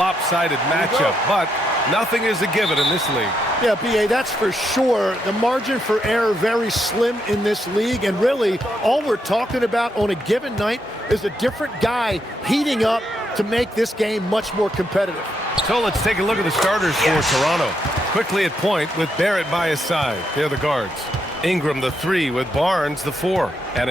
lopsided matchup, but nothing is a given in this league. Yeah, B.A., that's for sure. The margin for error very slim in this league, and really all we're talking about on a given night is a different guy heating up to make this game much more competitive. So let's take a look at the starters for Toronto. Quickly at point with Barrett by his side. They're the guards. Ingram the 3 with Barnes the 4. And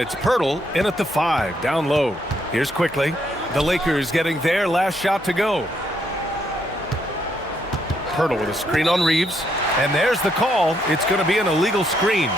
it's Pirtle in at the 5, down low. Here's Quickly. The Lakers getting their last shot to go. Pirtle with a screen on Reeves. And there's the call. It's going to be an illegal screen.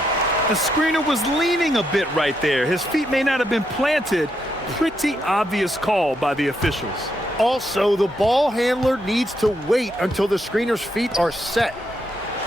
The screener was leaning a bit right there. His feet may not have been planted. Pretty obvious call by the officials. Also, the ball handler needs to wait until the screener's feet are set.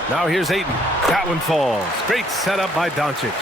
Now here's Ayton. That one falls. Great setup by Doncic.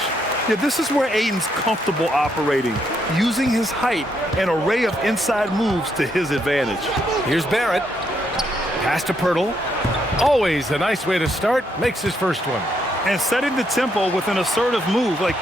Yeah, this is where Ayton's comfortable operating, using his height and array of inside moves to his advantage. Here's Barrett. Pass to Pirtle. Always a nice way to start. Makes his first one. And setting the tempo with an assertive move. Like,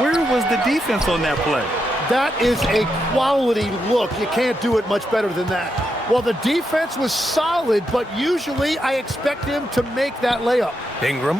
where was the defense on that play? That is a quality look. You can't do it much better than that. Well, the defense was solid, but usually I expect him to make that layup. Ingram.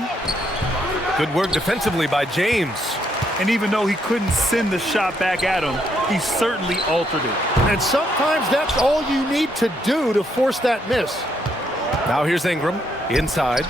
Good work defensively by James. And even though he couldn't send the shot back at him, he certainly altered it. And sometimes that's all you need to do to force that miss. Now here's Ingram. Inside.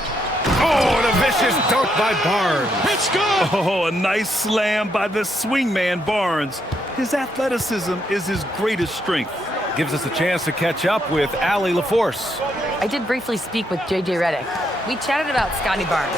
Oh, and a vicious dunk by Barnes. It's good! Oh, a nice slam by the swingman Barnes. His athleticism is his greatest strength. Gives us a chance to catch up with Allie LaForce. I did briefly speak with J.J. Redick. We chatted about Scotty Barnes.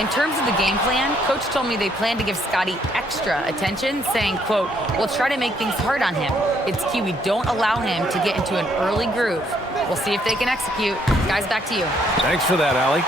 In terms of the game plan, Coach told me they plan to give Scotty extra attention, saying, quote, "We'll try to make things hard on him. It's key we don't allow him to get into an early groove. We'll see if they can execute." Guys, back to you. Thanks for that, Allie.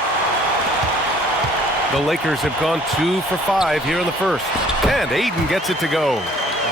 The Lakers have gone 2 for 5 here in the first. And Ayton gets it to go.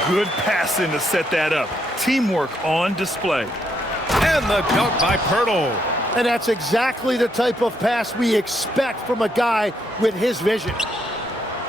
Good passing to set that up. Teamwork on display. And the dunk by Pirtle. And that's exactly the type of pass we expect from a guy with his vision.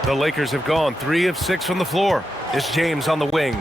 The Lakers have gone 3 of 6 from the floor. It's James on the wing.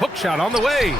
Hook shot on the way.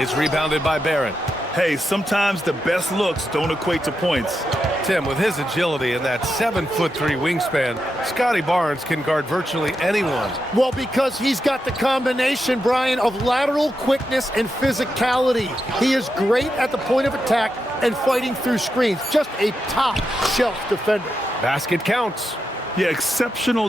It's rebounded by Barrett. Hey, sometimes the best looks don't equate to points. Tim, with his agility and that 7'3" wingspan, Scotty Barnes can guard virtually anyone. Well, because he's got the combination, Brian, of lateral quickness and physicality. He is great at the point of attack and fighting through screens. Just a top-shelf defender. Basket counts. Yeah, exceptional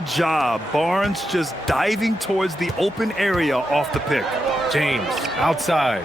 job. Barnes just diving towards the open area off the pick. James outside.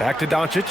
Back to Doncic.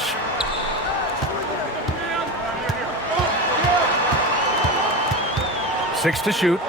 Six to shoot.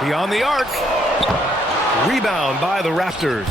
Beyond the arc. Rebound by the Raptors.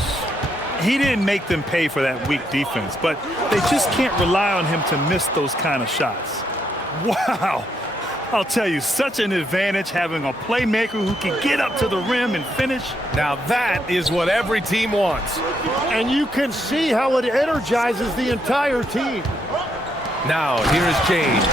He didn't make them pay for that weak defense, but they just can't rely on him to miss those kind of shots. Wow. I'll tell you, such an advantage having a playmaker who can get up to the rim and finish. Now that is what every team wants. And you can see how it energizes the entire team. Now here is James.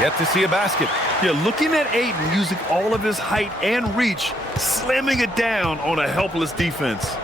Yet to see a basket. Yeah, looking at Ayton using all of his height and reach, slamming it down on a helpless defense.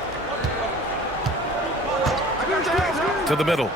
To the middle.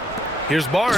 Here's Barnes.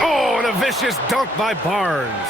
Oh, and a vicious dunk by Barnes.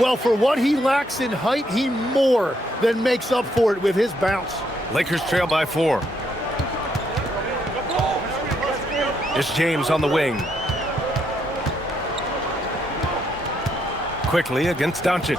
Well, for what he lacks in height, he more than makes up for it with his bounce. Lakers trail by 4. It's James on the wing. Quickly against Doncic.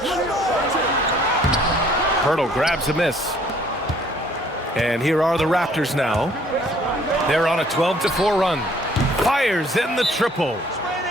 Pirtle grabs a miss. And here are the Raptors now. They're on a 12-4 run. Fires in the triple.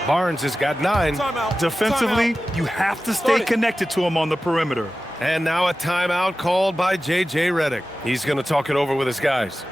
Barnes has got 9. Defensively, you have to stay connected to him on the perimeter. And now a timeout called by J.J. Redick. He's going to talk it over with his guys.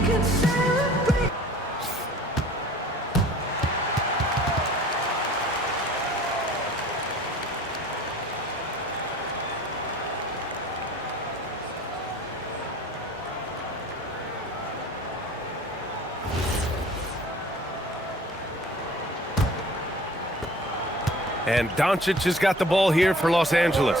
And Doncic has got the ball here for Los Angeles.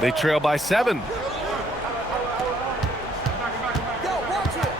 They trail by 7.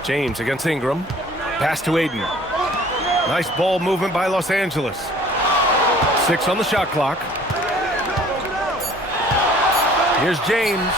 James against Ingram. Pass to Aiden. Nice ball movement by Los Angeles. 6 on the shot clock. Here's James.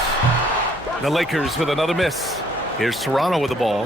The Lakers with another miss. Here's Toronto with the ball.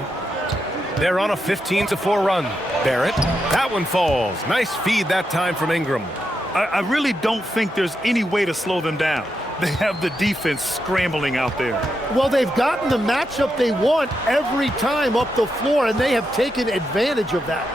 They're on a 15-4 run. Barrett. That one falls. Nice feed that time from Ingram. I really don't think there's any way to slow them down. They have the defense scrambling out there. Well, they've gotten the matchup they want every time up the floor, and they have taken advantage of that.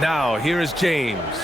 Now, here is James.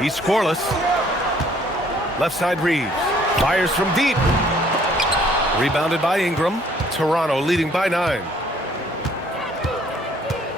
He's scoreless. Left side Reeves. Fires from deep. Rebounded by Ingram. Toronto leading by 9.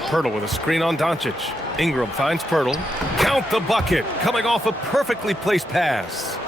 Pirtle with a screen on Doncic. Ingram finds Pirtle. Count the bucket. Coming off a perfectly placed pass.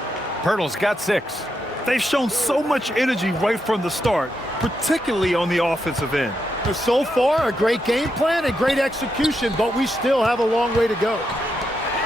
Pirtle's got 6. They've shown so much energy right from the start, particularly on the offensive end. So far, a great game plan and great execution, but we still have a long way to go.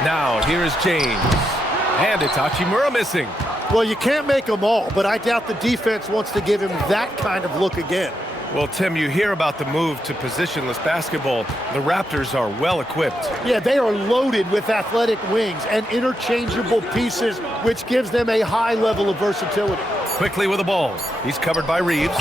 Now, here is James. And it's Hachimura missing. Well, you can't make them all, but I doubt the defense wants to give him that kind of look again. Well, Tim, you hear about the move to positionless basketball. The Raptors are well equipped. Yeah, they are loaded with athletic wings and interchangeable pieces, which gives them a high level of versatility. Quickly with the ball. He's covered by Reeves.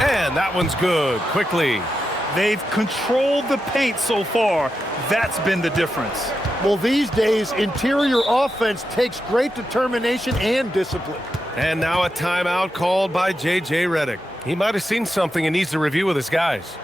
And that one's good. Quickly. They've controlled the paint so far. That's been the difference. Well, these days, interior offense takes great determination and discipline. And now a timeout called by J.J. Redick. He might have seen something and needs to review with his guys.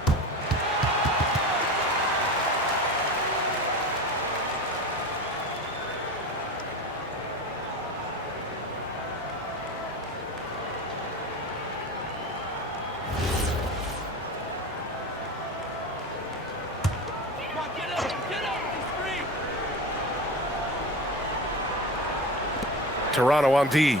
Toronto on D.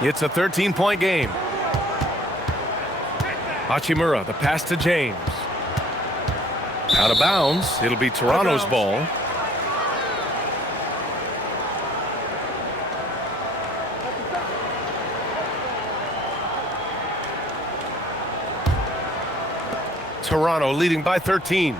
It's a 13-point game. Hachimura, the pass to James. Out of bounds. It'll be Toronto's ball. Toronto leading by 13.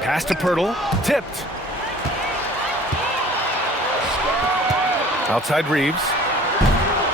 Pass to Pirtle. Tipped. Outside Reeves.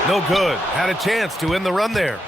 No good. Had a chance to end the run there.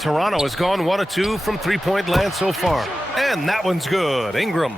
Toronto has gone 1 of 2 from three-point land so far. And that one's good. Ingram.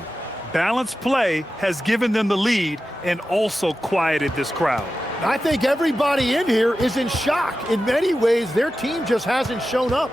Balanced play has given them the lead and also quieted this crowd. I think everybody in here is in shock. In many ways, their team just hasn't shown up.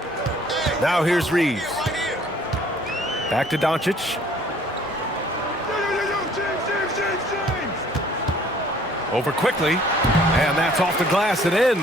Now here's Reeves. Back to Doncic. Over quickly, and that's off the glass and in.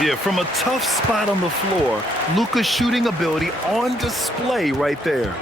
Yeah, from a tough spot on the floor, Luka's shooting ability on display right there.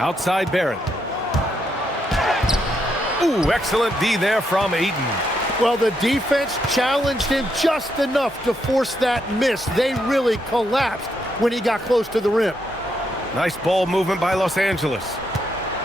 Outside Barrett. Ooh, excellent D there from Ayton. Well, the defense challenged him just enough to force that miss. They really collapsed when he got close to the rim. Nice ball movement by Los Angeles.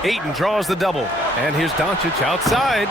Ayton draws the double. And here's Doncic outside.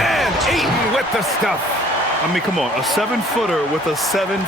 And Ayton with the stuff. I mean, come on, a 7-footer with a 7'5"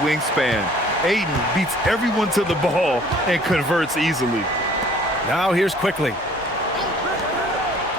wingspan. Ayton beats everyone to the ball and converts easily. Now here's Quickly.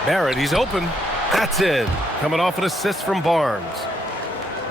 Barrett, he's open. That's it. Coming off an assist from Barnes.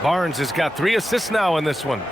Barnes has got 3 assists now in this one.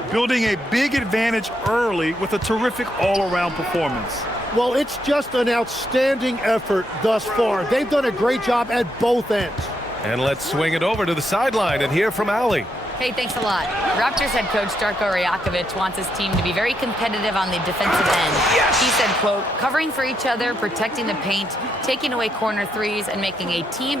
Building a big advantage early with a terrific all-around performance. Well, it's just an outstanding effort thus far. They've done a great job at both ends. And let's swing it over to the sideline and hear from Allie. Hey, thanks a lot. Raptors head coach Darko Rajakovic wants his team to be very competitive on the defensive end. Yes! He said, quote, covering for each other, protecting the paint, taking away corner threes, and making a team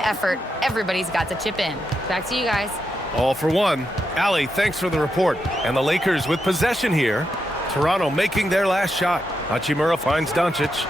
effort. Everybody's got to chip in. Back to you guys. All for one. Allie, thanks for the report. And the Lakers with possession here. Toronto making their last shot. Hachimura finds Doncic.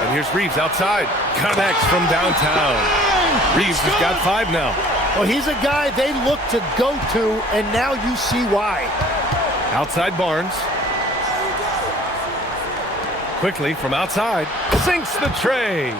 And here's Reeves outside. Connects from downtown. Reeves has got 5 now. Well, he's a guy they look to go to, and now you see why. Outside Barnes. Quickly from outside. Sinks the tray.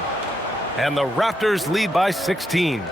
And the Raptors lead by 16.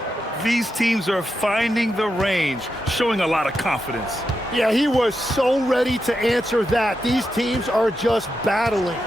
These teams are finding the range, showing a lot of confidence. Yeah, he was so ready to answer that. These teams are just battling.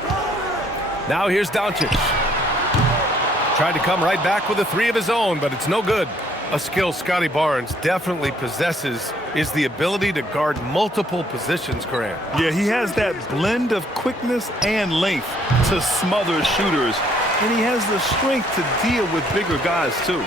Now here's Doncic. Tried to come right back with a 3 of his own, but it's no good. A skill Scotty Barnes definitely possesses is the ability to guard multiple positions, Grant. Yeah, he has that blend of quickness and length to smother shooters, and he has the strength to deal with bigger guys, too.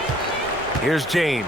Here's James.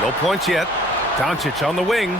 No points yet. Doncic on the wing.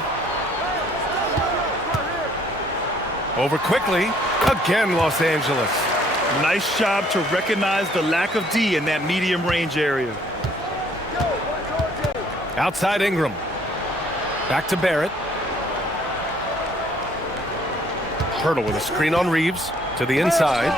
Over Quickly. Again, Los Angeles. Nice job to recognize the lack of D in that medium range area. Outside Ingram. Back to Barrett. Pirtle with a screen on Reeves. To the inside.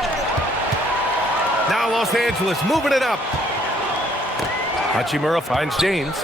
Now Los Angeles moving it up. Hachimura finds James.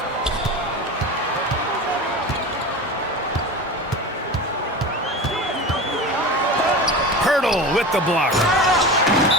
Pirtle with the block.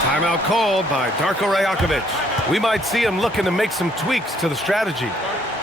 Timeout called by Darko Rajakovic. We might see him looking to make some tweaks to the strategy.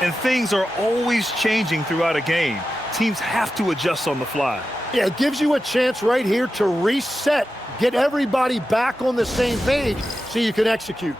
And things are always changing throughout a game. Teams have to adjust on the fly. Yeah, it gives you a chance right here to reset, get everybody back on the same page so you can execute.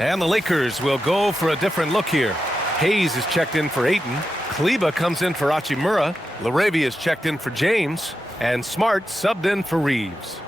And the Lakers will go for a different look here. Hayes is checked in for Ayton. Kleba comes in for Hachimura. LaRavia is checked in for James. And Smart subbed in for Reeves.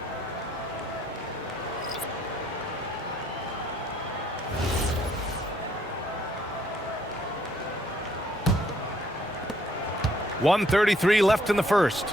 .133 left in the first.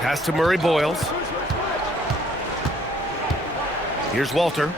Pass to Murray Boyles. Here's Walter.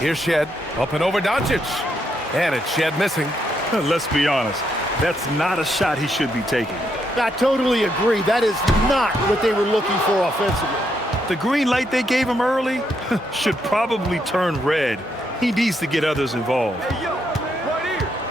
Here's Shed. Up and over Doncic. And it's Shed missing. Let's be honest. That's not a shot he should be taking. I totally agree. That is not what they were looking for offensively. The green light they gave him early should probably turn red. He needs to get others involved.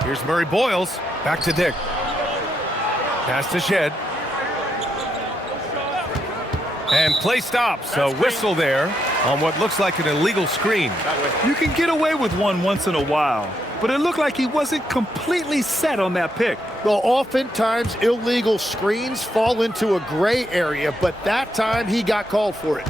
Here's Murray Boyles. Back to Dick. Pass to Shed. And play stops. A whistle there on what looks like an illegal screen. You can get away with one once in a while, but it looked like he wasn't completely set on that pick. Well, oftentimes illegal screens fall into a gray area, but that time he got called for it.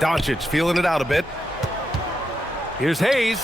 Doncic feeling it out a bit. Here's Hayes.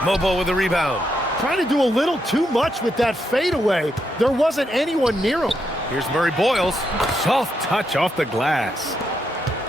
Mobo with the rebound. Trying to do a little too much with that fadeaway. There wasn't anyone near him. Here's Murray Boyles. Soft touch off the glass.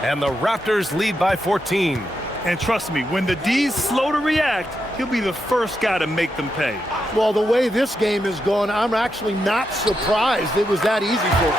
And the Raptors lead by 14. And trust me, when the D's slow to react, he'll be the first guy to make them pay. Well, the way this game is going, I'm actually not surprised it was that easy for him.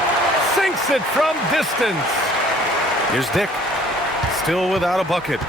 Sinks it from distance. Here's Dick. Still without a bucket.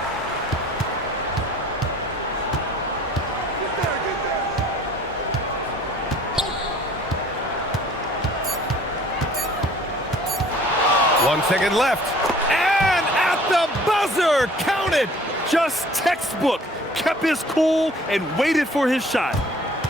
One second left. And at the buzzer, count it. Just textbook. Kept his cool and waited for his shot.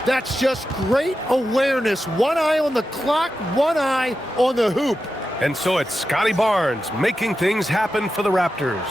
That's just great awareness. One eye on the clock, one eye on the hoop. And so it's Scotty Barnes making things happen for the Raptors.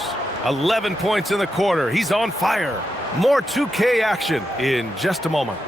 11 points in the quarter. He's on fire. More 2K action in just a moment.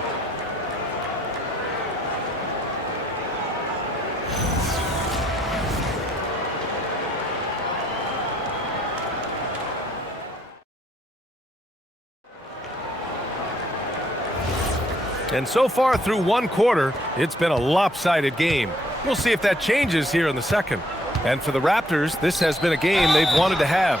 And so far through one quarter, it's been a lopsided game. We'll see if that changes here in the second. And for the Raptors, this has been a game they've wanted to have.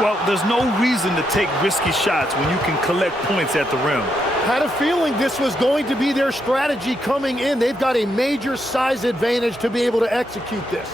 Well, there's no reason to take risky shots when you can collect points at the rim. Had a feeling this was going to be their strategy coming in. They've got a major size advantage to be able to execute this.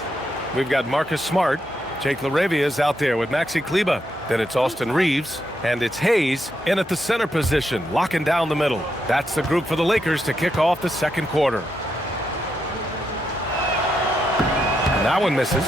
We've got Marcus Smart. Jake LaRavia is out there with Maxi Kleber. Then it's Austin Reeves. And it's Hayes in at the center position, locking down the middle. That's the group for the Lakers to kick off the second quarter. And that one misses.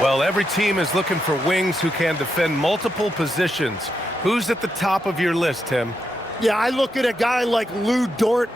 Well, every team is looking for wings who can defend multiple positions. Who's at the top of your list, Tim? Yeah, I look at a guy like Lou Dort.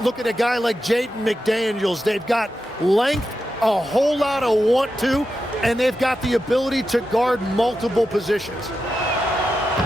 Look at a guy like Jaden McDaniels. They've got length, a whole lot of want to, and they've got the ability to guard multiple positions.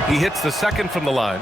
He hits the second from the line.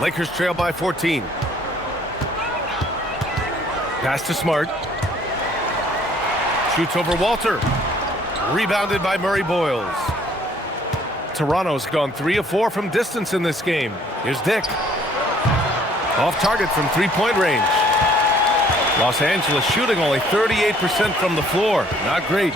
Lakers trail by 14. Pass to Smart. Shoots over Walter. Rebounded by Murray Boyles. Toronto's gone 3 of 4 from distance in this game. Here's Dick. Off target from three-point range. Los Angeles shooting only 38% from the floor. Not great.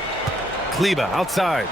Kleber outside.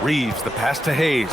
Reeves, the pass to Hayes.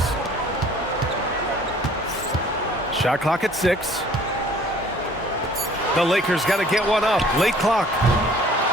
Shot clock at 6. The Lakers got to get one up. Late clock.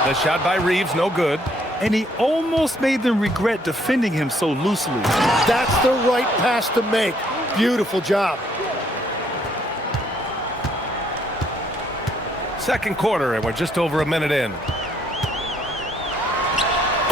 The shot by Reeves, no good. And he almost made them regret defending him so loosely. That's the right pass to make. Beautiful job. Second quarter, and we're just over a minute in.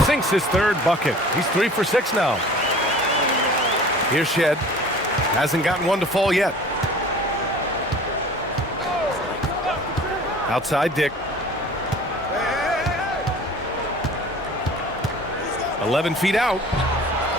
Sinks his third bucket. He's 3 for 6 now. Here's Shed. Hasn't gotten one to fall yet. Outside Dick. 11 feet out.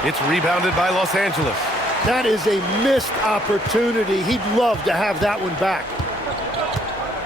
It's rebounded by Los Angeles. That is a missed opportunity. He'd love to have that one back.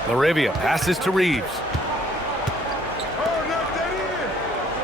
LaRavia passes to Reeves.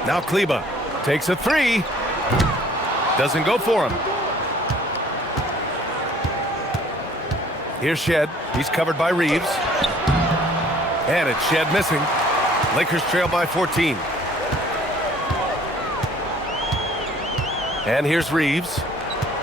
Now Kleber takes a 3. Doesn't go for him. Here's Shed. He's covered by Reeves. And it's Shed missing. Lakers trail by 14. And here's Reeves.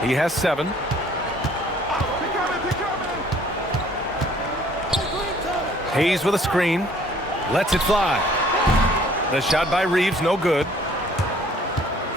He has 7. Hayes with a screen. Lets it fly. The shot by Reeves, no good.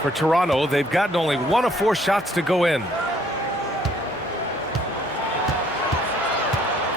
For Toronto, they've gotten only 1 of 4 shots to go in.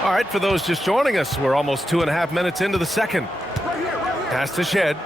All right, for those just joining us, we're almost 2.5 minutes into the second. Pass to Shed.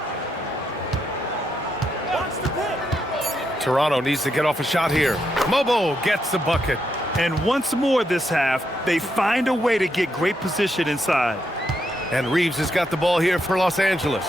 Toronto needs to get off a shot here. Mobo gets the bucket. And once more this half, they find a way to get great position inside. And Reeves has got the ball here for Los Angeles.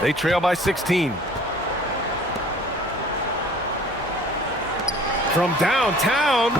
They trail by 16. From downtown.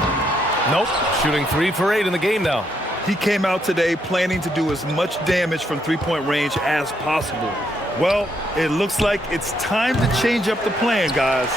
Nope. Shooting 3 for 8 in the game now. He came out today planning to do as much damage from three-point range as possible. Well, it looks like it's time to change up the plan, guys.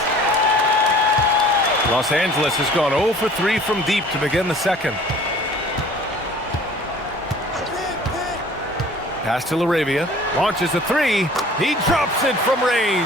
Los Angeles has gone 0 for 3 from deep to begin the second. Pass to LaRavia. Launches a 3. He drops it from range.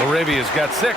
LaRavia's got 6.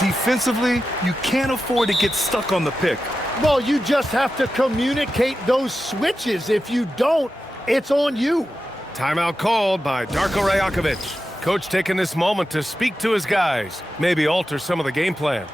Defensively, you can't afford to get stuck on the pick. Well, you just have to communicate those switches. If you don't, it's on you. Timeout called by Darko Rajakovic. Coach taking this moment to speak to his guys. Maybe alter some of the game plan.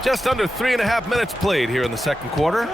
Just under 3.5 minutes played here in the second quarter.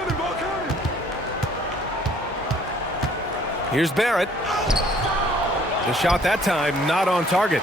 Here's Barrett. The shot that time not on target.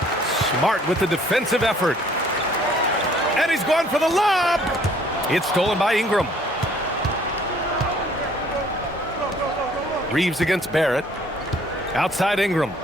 Smart with the defensive effort. And he's gone for the lob. It's stolen by Ingram. Reeves against Barrett. Outside Ingram.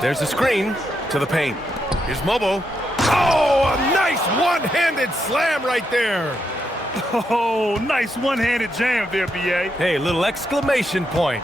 There's a screen to the paint. Here's Mobo. Oh, a nice one-handed slam right there. Oh, nice one-handed jam there, B.A. Hey, little exclamation point.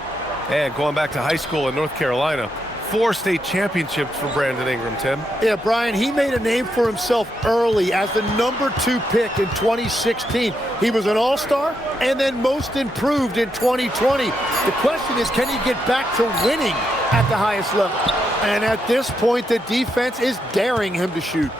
And going back to high school in North Carolina, 4 state championships for Brandon Ingram, Tim. Yeah, Brian, he made a name for himself early as the number 2 pick in 2016. He was an all-star and then most improved in 2020. The question is, can he get back to winning at the highest level? And at this point, the defense is daring him to shoot.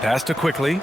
Pass to Quickly.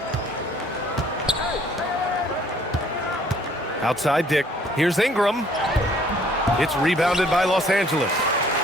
Outside Dick. Here's Ingram. It's rebounded by Los Angeles.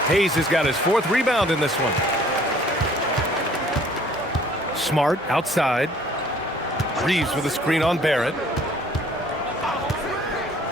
Hayes has got his 4th rebound in this one. Smart outside. Reeves with a screen on Barrett.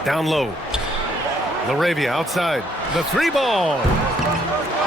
Down low. LaRavia outside. The 3-ball.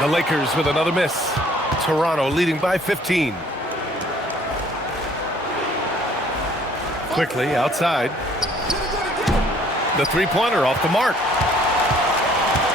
The Lakers with another miss. Toronto leading by 15. Quickly outside. The 3-pointer off the mark.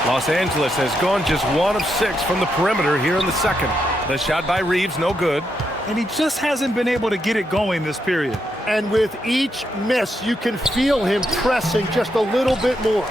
Los Angeles has gone just 1 of 6 from the perimeter here in the second. The shot by Reeves, no good. And he just hasn't been able to get it going this period. And with each miss, you can feel him pressing just a little bit more.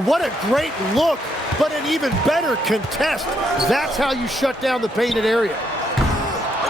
What a great look, but an even better contest. That's how you shut down the painted area.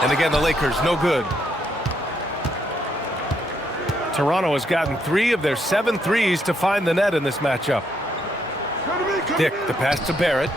And again, the Lakers, no good. Toronto has gotten 3 of their 7 threes to find the net in this matchup. Dick, the pass to Barrett.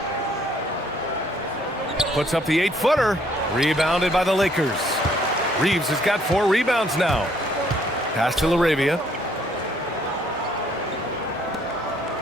Puts up the 8-footer. Rebounded by the Lakers. Reeves has got 4 rebounds now. Pass to LaRavia.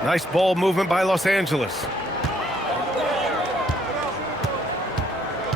Nice ball movement by Los Angeles.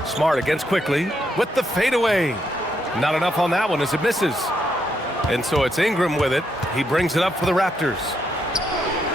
Smart against Quickly with the fadeaway. Not enough on that one as it misses. And so it's Ingram with it. He brings it up for the Raptors.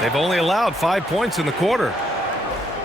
They've only allowed 5 points in the quarter.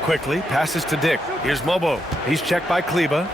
Quickly passes to Dick. Here's Mobo. He's checked by Kleba.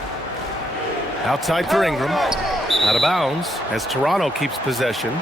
Outside for Ingram. Out of bounds as Toronto keeps possession.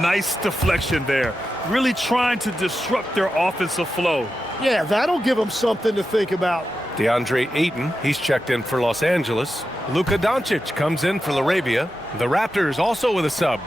Nice deflection there. Really trying to disrupt their offensive flow. Yeah, that'll give them something to think about. DeAndre Ayton, he's checked in for Los Angeles. Luka Doncic comes in for LaRavia. The Raptors also with a sub.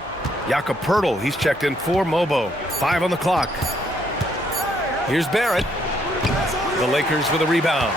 Jakob Poeltl, he's checked in for Mobo. 5 on the clock. Here's Barrett. The Lakers with a rebound.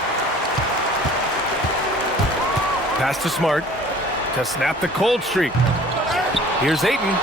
Pass to Smart to snap the cold streak. Here's Ayton.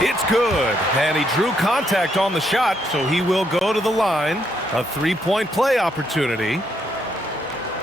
It's good. And he drew contact on the shot, so he will go to the line. A 3-point play opportunity.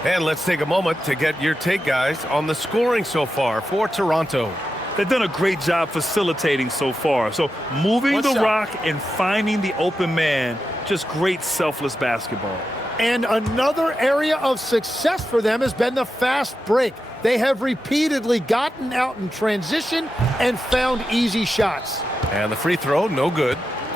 And let's take a moment to get your take, guys, on the scoring so far for Toronto. They've done a great job facilitating so far. So moving the rock and finding the open man, just great selfless basketball. And another area of success for them has been the fast break. They have repeatedly gotten out in transition and found easy shots. And the free throw, no good.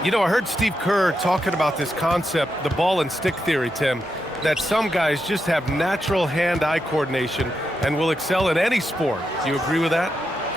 You know, I heard Steve Kerr talking about this concept, the ball and stick theory, Tim, that some guys just have natural hand-eye coordination and will excel in any sport. Do you agree with that?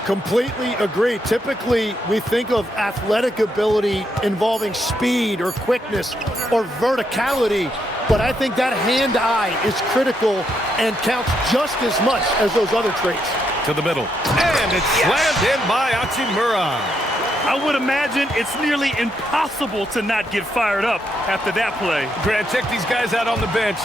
Completely agree. Typically, we think of athletic ability involving speed or quickness or verticality, but I think that hand-eye is critical and counts just as much as those other traits. To the middle. And it's slammed in by Hachimura. I would imagine it's nearly impossible to not get fired up after that play. Grant, check these guys out on the bench.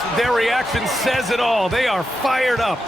Their reaction says it all. They are fired up.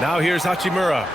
Now here's Hachimura.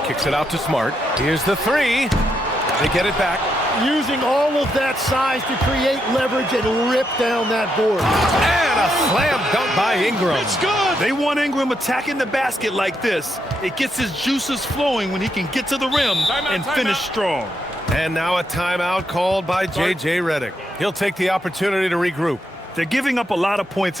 Kicks it out to Smart. Here's the three. They get it back. Using all of that size to create leverage and rip down that board. And a slam dunk by Ingram. It's good. They want Ingram attacking the basket like this. It gets his juices flowing when he can get to the rim and finish strong. And now a timeout called by J.J. Redick. He'll take the opportunity to regroup. They're giving up a lot of points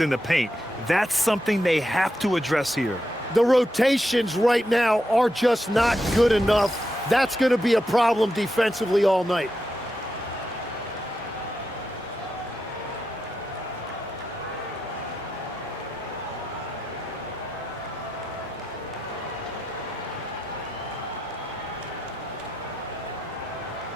in the paint. That's something they have to address here. The rotations right now are just not good enough. That's going to be a problem defensively all night.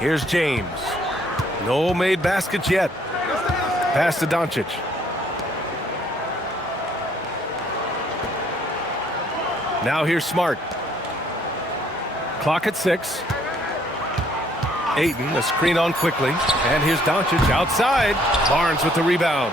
Here's James. No made baskets yet. Pass to Doncic. Now here's Smart. Clock at 6. Ayton, the screen on quickly. And here's Doncic outside. Barnes with the rebound.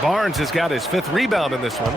Barnes has got his 5th rebound in this one.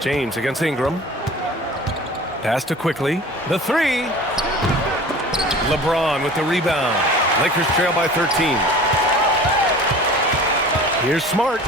James against Ingram. Pass to quickly. The 3. LeBron with the rebound. Lakers trail by 13. Here's Smart.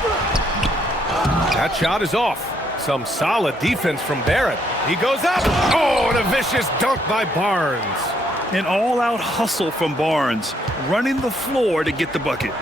That shot is off. Some solid defense from Barrett. He goes up. Oh, and a vicious dunk by Barnes. An all-out hustle from Barnes, running the floor to get the bucket.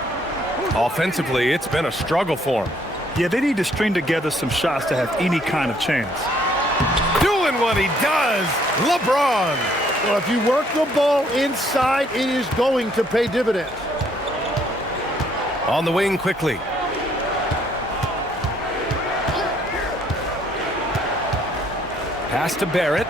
Offensively, it's been a struggle for him. Yeah, they need to string together some shots to have any kind of chance. Doing what he does, LeBron. Well, if you work the ball inside, it is going to pay dividends. On the wing quickly. Pass to Barrett.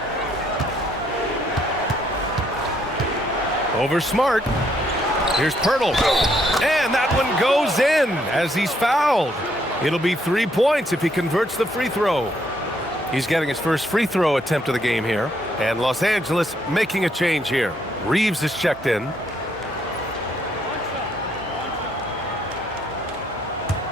Over Smart. Here's Pirtle. And that one goes in as he's fouled. It'll be 3 points if he converts the free throw. He's getting his first free throw attempt of the game here. And Los Angeles making a change here. Reeves is checked in.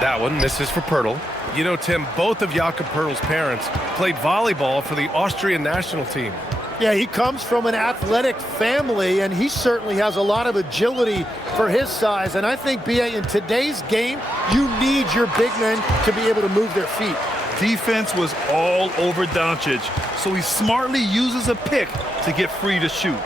That one misses for Pirtle. You know, Tim, both of Jakob Pirtle's parents played volleyball for the Austrian national team. Yeah, he comes from an athletic family, and he certainly has a lot of agility for his size. And I think, B.A., in today's game, you need your big men to be able to move their feet. Defense was all over Doncic, so he smartly uses a pick to get free to shoot.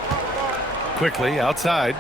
Quickly outside.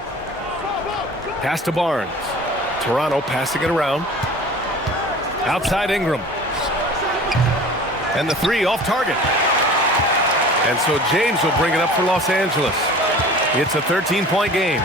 Pass to Barnes. Toronto passing it around. Outside Ingram. And the three off target. And so James will bring it up for Los Angeles. It's a 13-point game.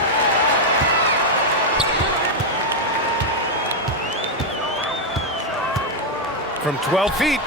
From 12 feet.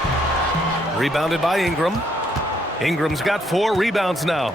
Rebounded by Ingram. Ingram's got 4 rebounds now.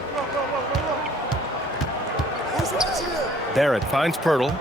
Barrett finds Pirtle.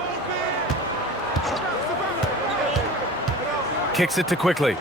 Kicks it to Quickly.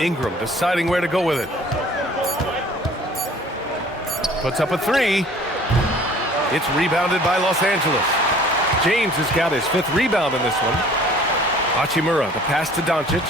Ingram deciding where to go with it. Puts up a 3. It's rebounded by Los Angeles. James has got his 5th rebound in this one. Hachimura, the pass to Doncic.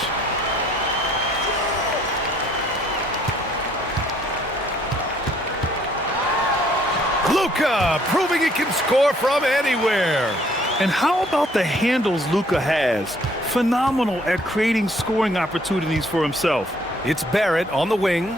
Luka proving he can score from anywhere. And how about the handles Luka has? Phenomenal at creating scoring opportunities for himself. It's Barrett on the wing.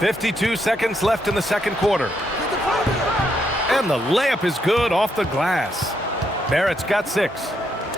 52 seconds left in the second quarter. And the layup is good off the glass. Barrett's got 6.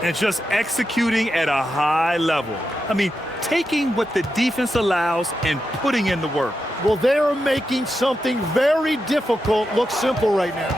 And just executing at a high level. I mean, taking what the defense allows and putting in the work. Well, they're making something very difficult look simple right now.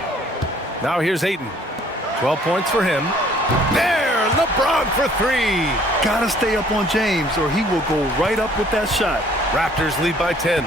Now here's Ayton. 12 points for him. There, LeBron for 3. Gotta stay up on James or he will go right up with that shot. Raptors lead by 10.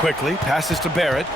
Quickly passes to Barrett.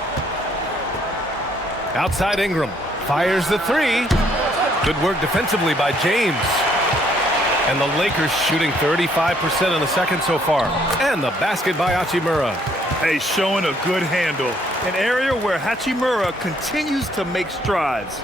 Outside Ingram. Fires the 3. Good work defensively by James. And the Lakers shooting 35% in the second so far. And the basket by Hachimura. Hey, showing a good handle. An area where Hachimura continues to make strides.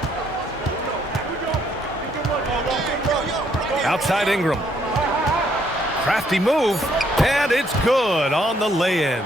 Outside Ingram. Crafty move. And it's good on the lay-in.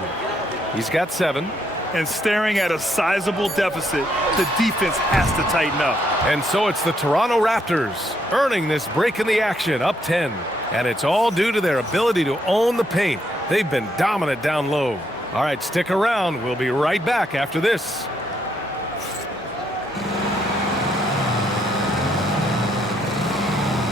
He's got 7. And staring at a sizable deficit, the defense has to tighten up. And so it's the Toronto Raptors earning this break in the action, up 10. And it's all due to their ability to own the paint. They've been dominant down low. All right, stick around. We'll be right back after this.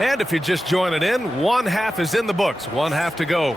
And if you're just joining in, one half is in the books, one half to go.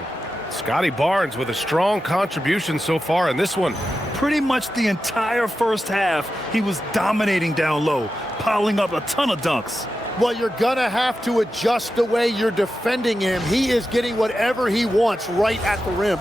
Scotty Barnes with a strong contribution so far in this one. Pretty much the entire first half, he was dominating down low, piling up a ton of dunks. Well, you're going to have to adjust the way you're defending him. He is getting whatever he wants right at the rim.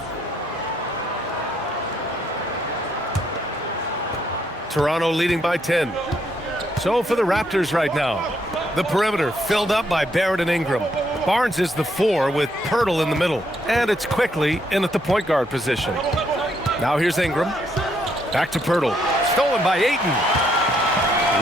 Toronto leading by 10. So for the Raptors right now, the perimeter filled up by Barrett and Ingram. Barnes is the 4 with Pirtle in the middle. And it's quickly in at the point guard position. Now here's Ingram. Back to Pirtle. Stolen by Ayton.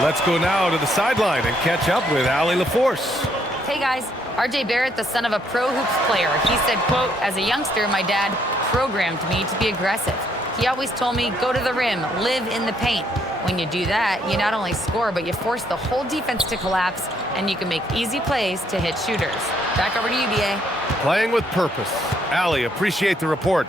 Let's go now to the sideline and catch up with Allie LaForce. Hey guys, RJ Barrett, the son of a pro hoops player. He said, quote, as a youngster, my dad programmed me to be aggressive. He always told me, go to the rim, live in the paint. When you do that, you not only score, but you force the whole defense to collapse, and you can make easy plays to hit shooters. Back over to you, BA. Playing with purpose. Allie, appreciate the report.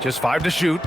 Just 5 to shoot.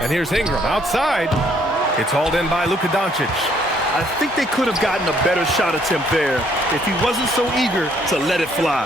And here's Ingram outside. It's hauled in by Luka Doncic. I think they could have gotten a better shot attempt there if he wasn't so eager to let it fly.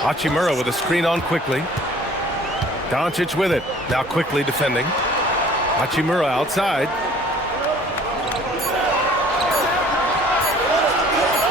Hachimura with a screen on quickly. Doncic with it. Now quickly defending. Hachimura outside.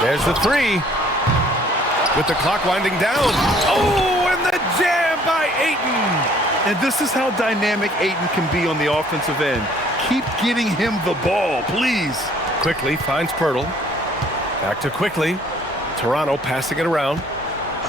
There's the 3. With the clock winding down. Oh, and the jam by Ayton. And this is how dynamic Ayton can be on the offensive end. Keep getting him the ball, please. Quickly finds Pirtle. Back to quickly. Toronto passing it around.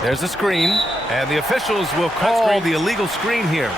There's a screen, and the officials will call the illegal screen here.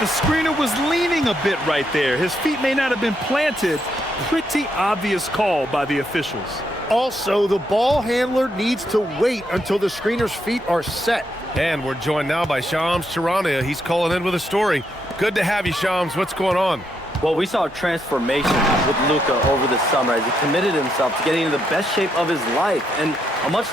The screener was leaning a bit right there. His feet may not have been planted. Pretty obvious call by the officials. Also, the ball handler needs to wait until the screener's feet are set. And we're joined now by Shams Charania. He's calling in with a story. Good to have you, Shams. What's going on? Well, we saw a transformation with Luka over the summer as he committed himself to getting into the best shape of his life. And a much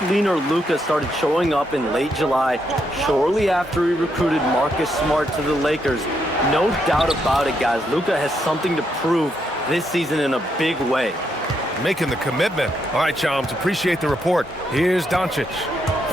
leaner Luka started showing up in late July, shortly after he recruited Marcus Smart to the Lakers. No doubt about it, guys. Luka has something to prove this season in a big way. Making the commitment. All right, Shams, appreciate the report. Here's Doncic.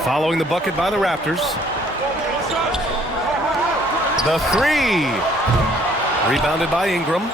Following the bucket by the Raptors. The 3. Rebounded by Ingram.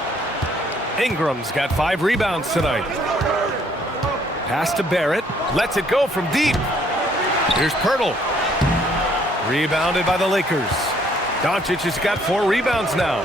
Ingram's got 5 rebounds tonight. Pass to Barrett. Lets it go from deep. Here's Pirtle. Rebounded by the Lakers. Doncic has got 4 rebounds now.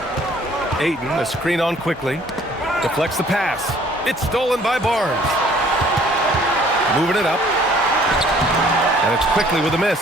Ayton, a screen on quickly. Deflects the pass. It's stolen by Barnes. Moving it up. And it's quickly with a miss.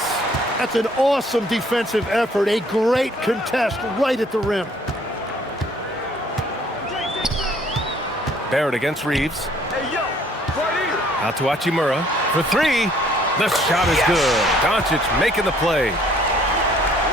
That's an awesome defensive effort. A great contest right at the rim. Barrett against Reeves. Out to Hachimura for 3. The shot is good. Doncic making the play.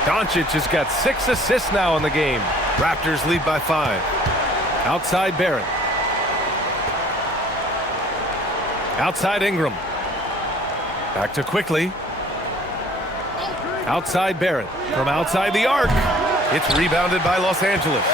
Doncic has got 6 assists now in the game. Raptors lead by 5. Outside Barrett. Outside Ingram. Back to quickly. Outside Barrett. From outside the arc. It's rebounded by Los Angeles.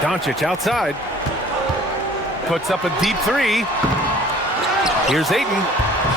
Doncic outside. Puts up a deep 3. Here's Ayton.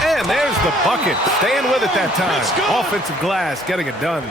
And there's the bucket. Staying with it that time. Offensive glass getting it done.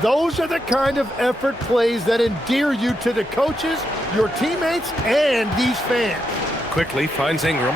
Those are the kind of effort plays that endear you to the coaches, your teammates, and these fans. Quickly finds Ingram.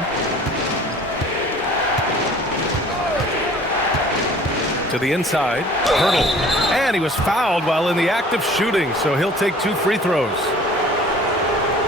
To the inside. Pirtle. And he was fouled while in the act of shooting, so he'll take 2 free throws.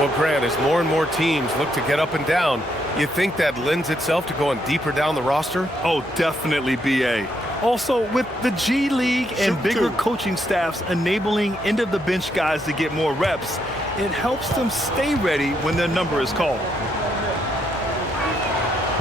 Well, Grant, as more and more teams look to get up and down, you think that lends itself to going deeper down the roster? Oh, definitely, BA. Also, with the G League and bigger coaching staffs enabling end-of-the-bench guys to get more reps, it helps them stay ready when their number is called.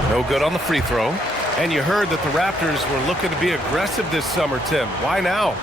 No good on the free throw. And you heard that the Raptors were looking to be aggressive this summer, Tim. Why now?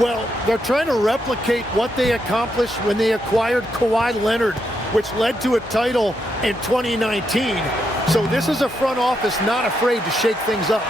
Well, they're trying to replicate what they accomplished when they acquired Kawhi Leonard, which led to a title in 2019. So this is a front office not afraid to shake things up.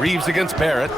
Reeves against Barrett.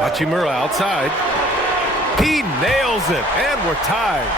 Hachimura outside. He nails it, and we're tied.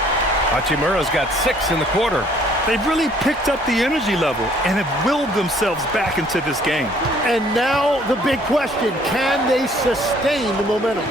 Hachimura's got 6 in the quarter. They've really picked up the energy level and have willed themselves back into this game. And now the big question, can they sustain the momentum?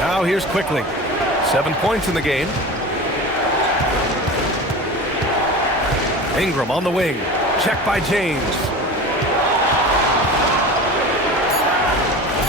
Now here's quickly. 7 points in the game. Ingram on the wing. Check by James.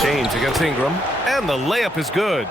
James against Ingram. And the layup is good.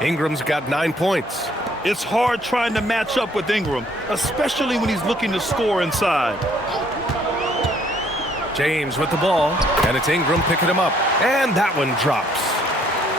Ingram's got 9 points. It's hard trying to match up with Ingram, especially when he's looking to score inside. James with the ball, and it's Ingram picking him up. And that one drops.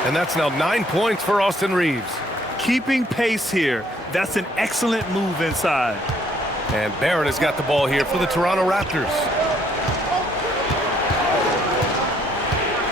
And that's now 9 points for Austin Reeves. Keeping pace here. That's an excellent move inside. And Barrett has got the ball here for the Toronto Raptors.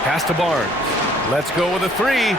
Pass to Barnes. Let's go with a three.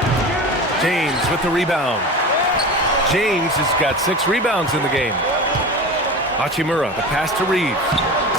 James with the rebound. James has got 6 rebounds in the game. Hachimura, the pass to Reeves.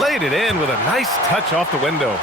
Laid it in with a nice touch off the window.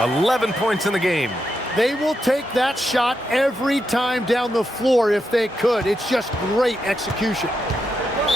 11 points in the game. They will take that shot every time down the floor if they could. It's just great execution.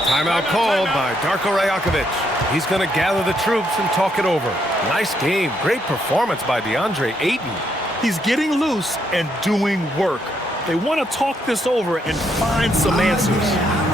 Timeout called by Darko Rajakovic. He's going to gather the troops and talk it over. Nice game. Great performance by DeAndre Ayton. He's getting loose and doing work. They want to talk this over and find some answers.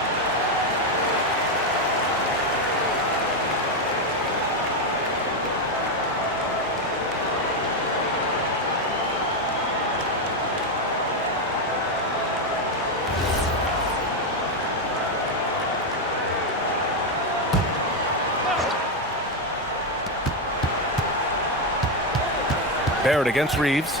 Barrett against Reeves.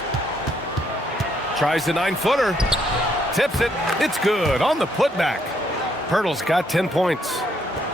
Tries the 9-footer. Tips it. It's good on the putback. Pirtle's got 10 points.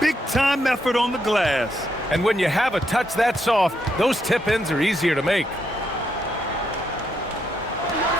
Big time effort on the glass. And when you have a touch that soft, those tip-ins are easier to make.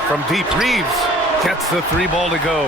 From deep, Reeves gets the 3 ball to go.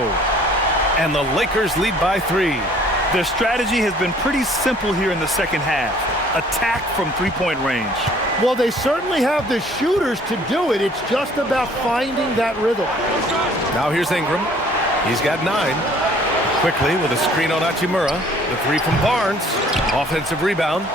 And the Lakers lead by 3. Their strategy has been pretty simple here in the second half. Attack from 3-point range. Well, they certainly have the shooters to do it. It's just about finding that rhythm. Now here's Ingram. He's got 9. Quickly with a screen on Hachimura. The 3 from Barnes. Offensive rebound.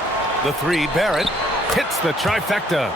The 3, Barrett. Hits the trifecta.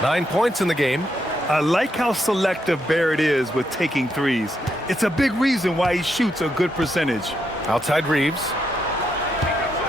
9 points in the game. I like how selective Barrett is with taking threes. It's a big reason why he shoots a good percentage. Outside Reeves.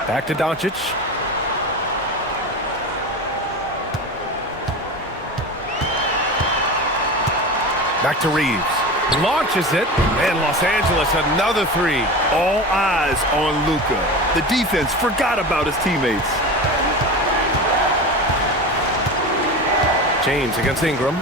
Back to Doncic. Back to Reeves. Launches it. And Los Angeles another 3. All eyes on Luka. The defense forgot about his teammates. James against Ingram.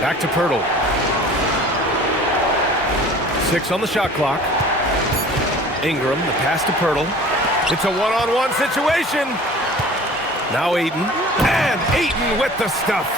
Back to Pirtle. 6 on the shot clock. Ingram, the pass to Pirtle. It's a one-on-one situation. Now Ayton. And Ayton with the stuff.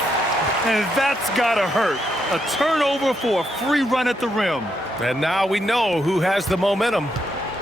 And that's gotta hurt. A turnover for a free run at the rim. And now we know who has the momentum.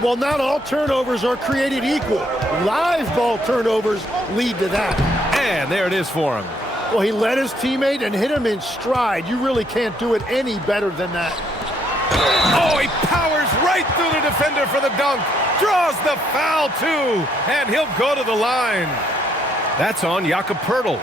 Well, not all turnovers are created equal. Live ball turnovers lead to that. And there it is for him. Well, he led his teammate and hit him in stride. You really can't do it any better than that. Oh, he powers right through the defender for the dunk. Draws the foul, too. And he'll go to the line. That's on Jakob Poeltl.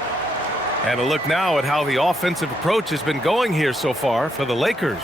And a look now at how the offensive approach has been going here so far for the Lakers.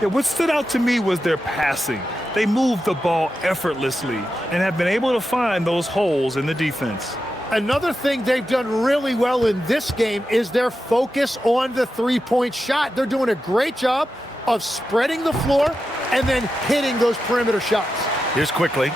Yeah, what stood out to me was their passing. They moved the ball effortlessly and have been able to find those holes in the defense. Another thing they've done really well in this game is their focus on the three-point shot. They're doing a great job of spreading the floor and then hitting those perimeter shots. Here's quickly.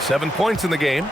7 points in the game.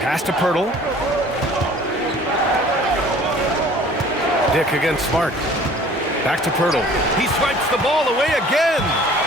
Pass to Pirtle. Dick against Smart. Back to Pirtle. He swipes the ball away again.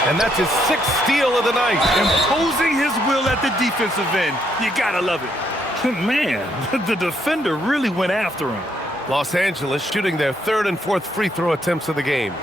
And that's his 6th steal of the night. Imposing his will at the defensive end. You gotta love it. Man, the defender really went after him. Los Angeles shooting their 3rd and 4th free throw attempts of the game.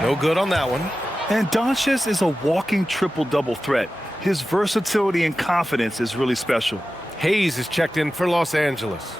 No good on that one. And Doncic is a walking triple-double threat. His versatility and confidence is really special. Hayes is checked in for Los Angeles.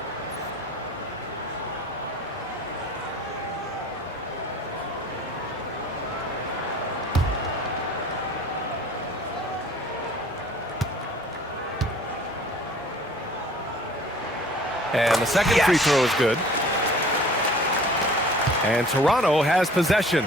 And the second free throw is good. And Toronto has possession.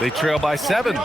They trail by 7.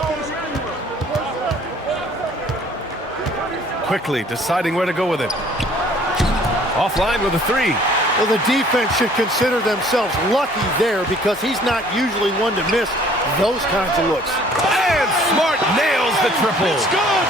Quickly deciding where to go with it. Offline with a 3. Well, the defense should consider themselves lucky there because he's not usually one to miss those kinds of looks. And Smart nails the triple.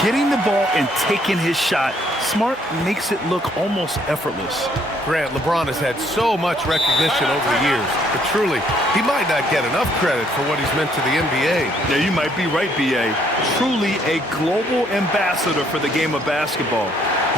Getting the ball and taking his shot, Smart makes it look almost effortless. Grant, LeBron has had so much recognition over the years, but truly, he might not get enough credit for what he's meant to the NBA. Yeah, you might be right, B.A. Truly a global ambassador for the game of basketball.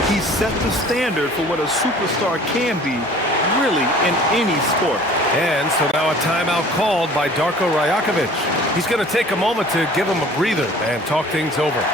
He set the standard for what a superstar can be, really, in any sport. And so now a timeout called by Darko Rajakovic. He's going to take a moment to give him a breather and talk things over.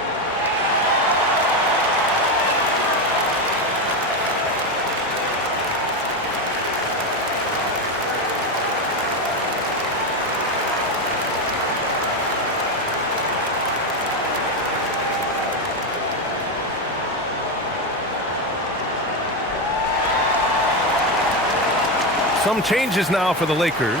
Some changes now for the Lakers.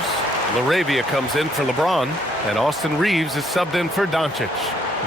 LaRavia comes in for LeBron, and Austin Reeves is subbed in for Doncic.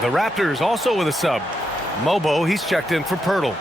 The Raptors also with a sub. Mobo, he's checked in for Pirtle.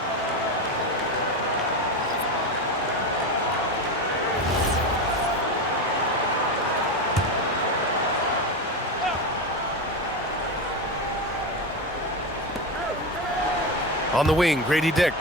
On the wing, Grady Dick.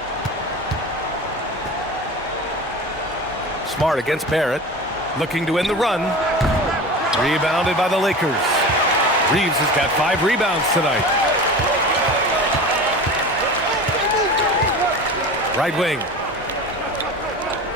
Smart against Barrett, looking to win the run. Rebounded by the Lakers. Reeves has got 5 rebounds tonight. Right wing.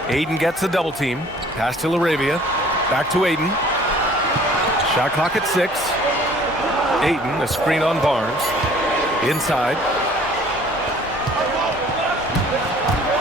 Aiden gets a double team. Pass to LaRavia. Back to Aiden. Shot clock at 6. Aiden, a screen on Barnes. Inside.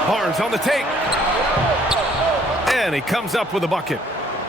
Barnes on the take. And he comes up with a bucket.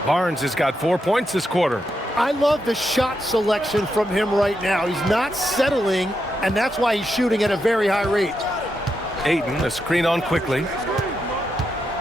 Barnes has got 4 points this quarter. I love the shot selection from him right now. He's not settling, and that's why he's shooting at a very high rate. Aiden, a screen on quickly.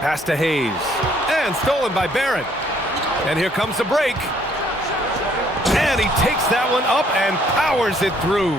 Pass to Hayes. And stolen by Barrett. And here comes the break. And he takes that one up and powers it through.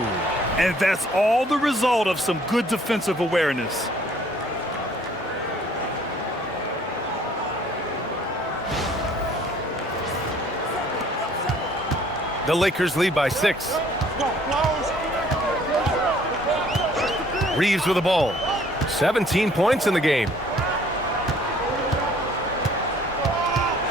And that's all the result of some good defensive awareness. The Lakers lead by 6. Reeves with the ball. 17 points in the game.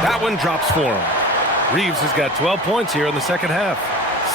That one drops for him. Reeves has got 12 points here in the second half.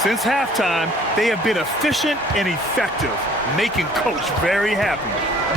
Since halftime, they have been efficient and effective, making Coach very happy.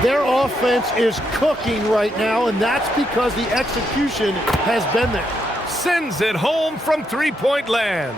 Their offense is cooking right now, and that's because the execution has been there. Sends it home from three-point land.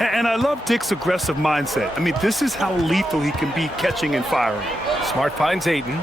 And I love Dick's aggressive mindset. I mean, this is how lethal he can be catching and firing. Smart finds Ayton.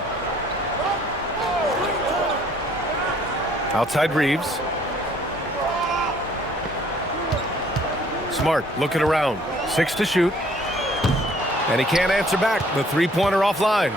Outside Reeves. Smart looking around. 6 to shoot. And he can't answer back. The three-pointer offline.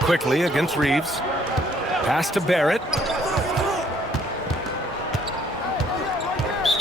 Quickly against Reeves. Pass to Barrett.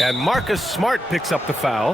And Marcus Smart picks up the foul.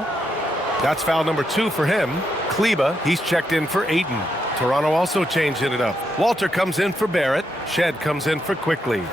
That's foul number 2 for him. Kleba, he's checked in for Ayton. Toronto also changing it up. Walter comes in for Barrett. Shed comes in for Quickly.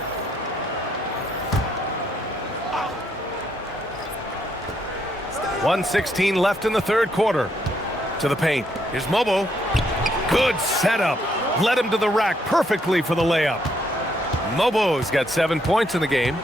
.116 left in the third quarter. To the paint. Here's Mobo. Good setup. Led him to the rack perfectly for the layup. Mobo's got 7 points in the game.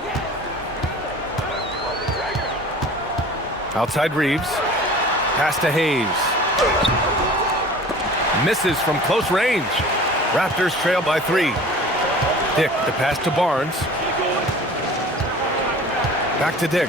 Outside Reeves. Pass to Hayes. Misses from close range. Raptors trail by 3. Dick, the pass to Barnes. Back to Dick.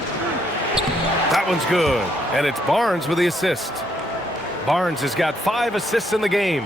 That one's good. And it's Barnes with the assist. Barnes has got 5 assists in the game.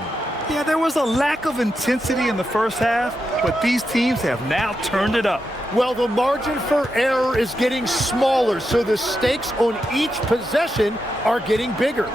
Yeah, there was a lack of intensity in the first half, but these teams have now turned it up. Well, the margin for error is getting smaller, so the stakes on each possession are getting bigger.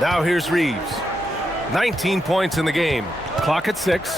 Now here's Reeves. 19 points in the game. Clock at 6.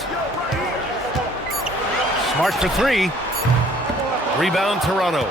Smart for 3. Rebound Toronto.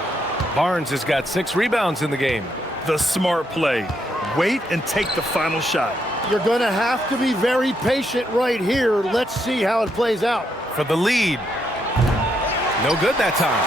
Barnes has got 6 rebounds in the game. The smart play. Wait and take the final shot. You're going to have to be very patient right here. Let's see how it plays out. For the lead. No good that time.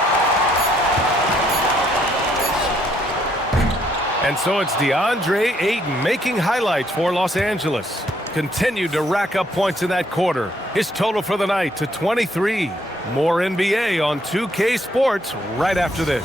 And so it's DeAndre Ayton making highlights for Los Angeles. Continued to rack up points in that quarter. His total for the night to 23. More NBA on 2K Sports right after this.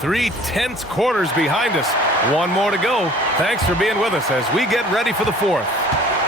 3 tense quarters behind us. 1 more to go. Thanks for being with us as we get ready for the 4th.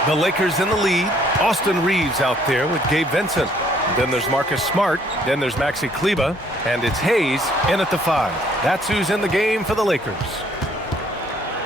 The Lakers in the lead. Austin Reeves out there with Gabe Vincent. Then there's Marcus Smart. Then there's Maxi Kleba. And it's Hayes in at the 5. That's who's in the game for the Lakers.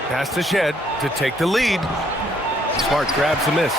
Pass to Shed to take the lead. Smart grabs the miss.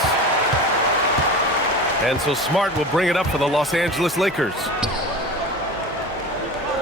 And so Smart will bring it up for the Los Angeles Lakers.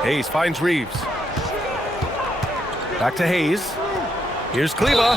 Hayes finds Reeves. Back to Hayes. Here's Kleba.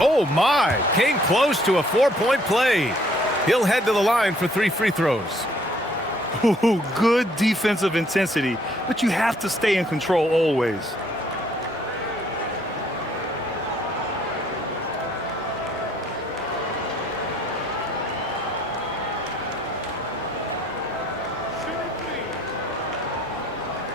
Oh my! Came close to a 4-point play. He'll head to the line for 3 free throws. Ooh, good defensive intensity, but you have to stay in control always.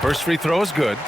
First free throw is good.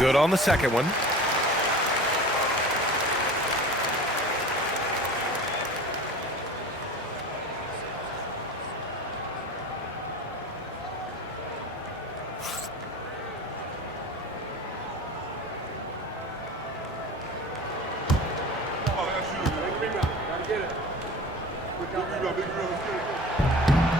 Good on the second one.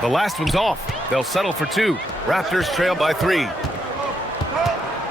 The last one's off. They'll settle for 2. Raptors trail by 3.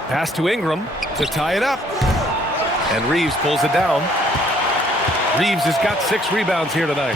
Pass to Ingram to tie it up. And Reeves pulls it down. Reeves has got 6 rebounds here tonight.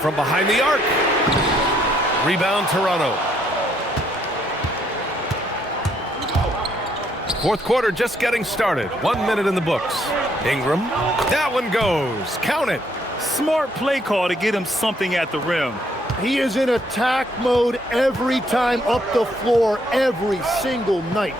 From behind the arc. Rebound Toronto. Fourth quarter just getting started. 1 minute in the books. Ingram. That one goes. Count it. Smart play call to get him something at the rim. He is in attack mode every time up the floor, every single night.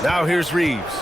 Now here's Reeves.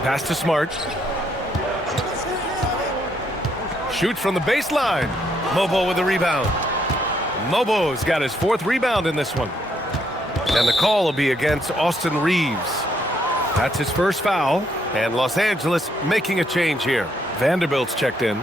Pass to Smart. Shoots from the baseline. Mobo with the rebound. Mobo's got his 4th rebound in this one. And the call will be against Austin Reeves. That's his first foul. And Los Angeles making a change here. Vanderbilt's checked in.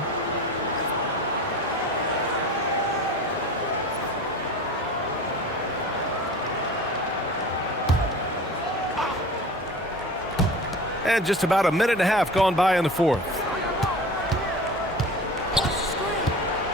And just about a minute and a half gone by in the 4th.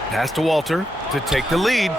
Pass to Walter to take the lead.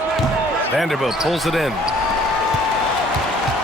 Vanderbilt pulls it in.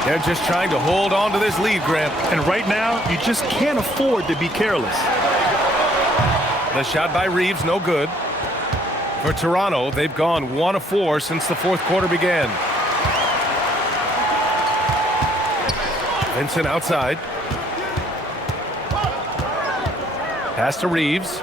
They're just trying to hold on to this lead, Grant. And right now, you just can't afford to be careless. The shot by Reeves, no good. For Toronto, they've gone 1 of 4 since the 4th quarter began. Vincent outside. Pass to Reeves.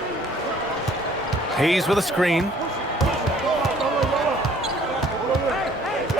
Hayes with a screen.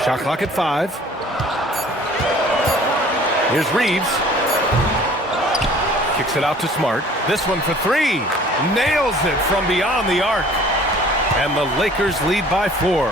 Shot clock at 5. Here's Reeves. Kicks it out to Smart. This one for 3. Nails it from beyond the arc. And the Lakers lead by 4.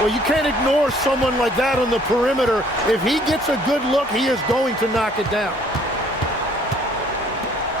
Well, you can't ignore someone like that on the perimeter. If he gets a good look, he is going to knock it down.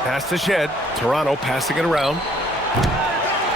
Pass to Shed. Toronto passing it around.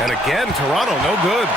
And again, Toronto no good.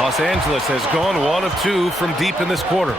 Los Angeles has gone 1 of 2 from deep in this quarter.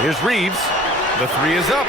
Here's Reeves. The 3 is up.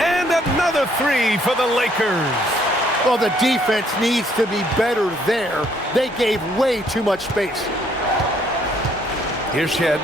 And another 3 for the Lakers. Well, the defense needs to be better there. They gave way too much space. Here's Shed.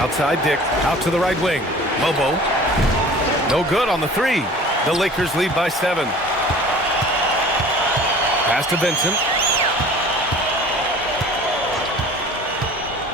Outside Dick. Out to the right wing. Mobo. No good on the 3. The Lakers lead by 7. Pass to Vincent.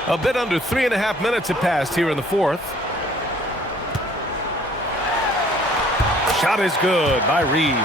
A bit under 3.5 minutes have passed here in the 4th. Shot is good by Reeves.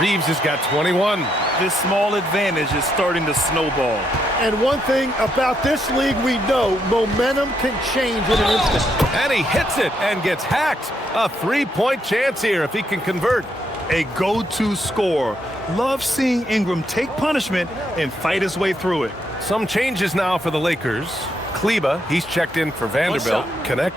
Reeves has got 21. This small advantage is starting to snowball. And one thing about this league we know, momentum can change in an instant. And he hits it and gets hacked. A 3-point chance here if he can convert. A go-to scorer. Love seeing Ingram take punishment and fight his way through it. Some changes now for the Lakers. Kleba, he's checked in for Vanderbilt. Connect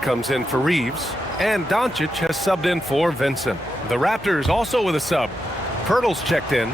comes in for Reeves. And Doncic has subbed in for Vincent. The Raptors also with a sub. Pirtle's checked in.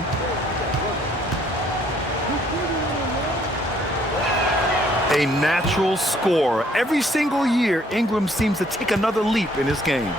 A natural scorer. Every single year, Ingram seems to take another leap in his game.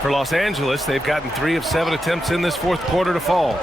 For Los Angeles, they've gotten 3 of 7 attempts in this 4th quarter to fall.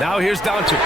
Now here's Doncic.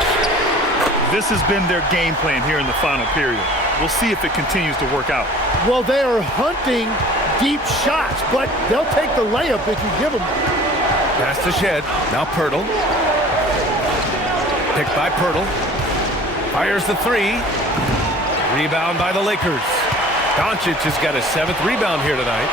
This has been their game plan here in the final period. We'll see if it continues to work out. Well, they are hunting deep shots, but they'll take the layup if you give them. Pass to Shed. Now Pirtle. Picked by Pirtle. Fires the 3. Rebound by the Lakers. Doncic has got his 7th rebound here tonight.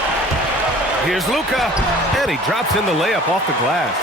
Here's Luka. And he drops in the layup off the glass.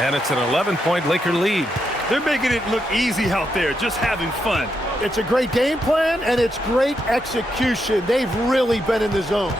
And it's an 11-point Laker lead. They're making it look easy out there, just having fun. It's a great game plan, and it's great execution. They've really been in the zone.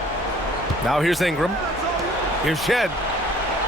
Now here's Ingram. Here's Shed.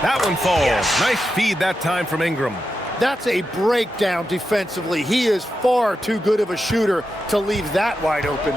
That one falls. Yes. Nice feed that time from Ingram. That's a breakdown defensively. He is far too good of a shooter to leave that wide open.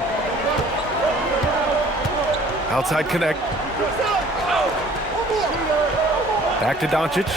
Outside connect. Back to Doncic.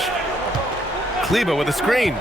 Kleba with a screen.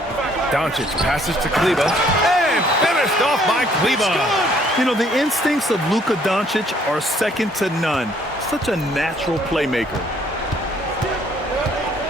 Doncic passes to Kleba. And finished off by Kleba. You know, the instincts of Luka Doncic are second to none. Such a natural playmaker.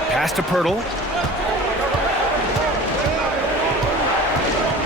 Pass to Pirtle.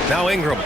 Now Ingram.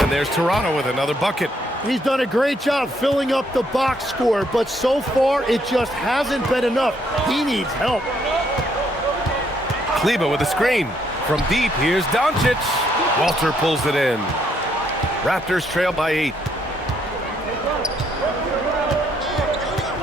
And there's Toronto with another bucket. He's done a great job filling up the box score, but so far it just hasn't been enough. He needs help. Kleba with a screen. From deep, here's Doncic. Walter pulls it in. Raptors trail by 8.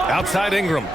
Outside Ingram.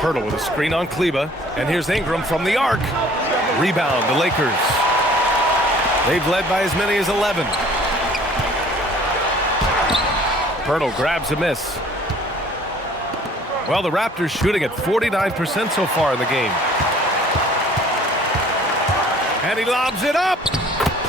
Pirtle with a screen on Kleba. And here's Ingram from the arc. Rebound, the Lakers. They've led by as many as 11. Pirtle grabs a miss. Well, the Raptors shooting at 49% so far in the game. And he lobs it up.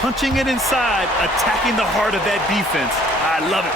Punching it inside, attacking the heart of that defense. I love it.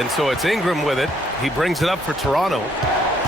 And so it's Ingram with it. He brings it up for Toronto.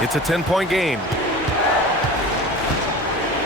It's a 10-point game.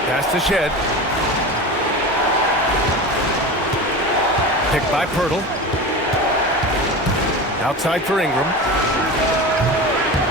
Pass to Shed. Picked by Pirtle. Outside for Ingram.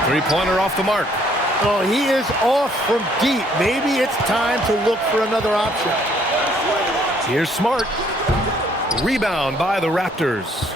Three-pointer off the mark. Oh, he is off from deep. Maybe it's time to look for another option. Here's Smart. Rebound by the Raptors.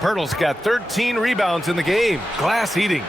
Pirtle's got 13 rebounds in the game. Glass eating.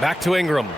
Back to Ingram.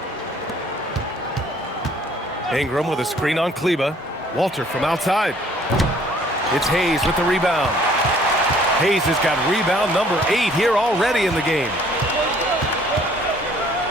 Ingram with a screen on Kleba. Walter from outside. It's Hayes with the rebound. Hayes has got rebound number 8 here already in the game.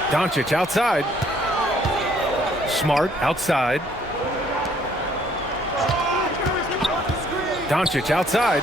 Doncic outside. Smart outside. Doncic outside.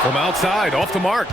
From outside, off the mark.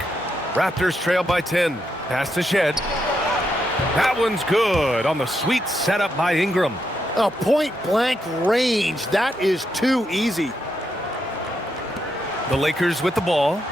Raptors trail by 10. Pass to Shed. That one's good on the sweet setup by Ingram. A point-blank range. That is too easy. The Lakers with the ball.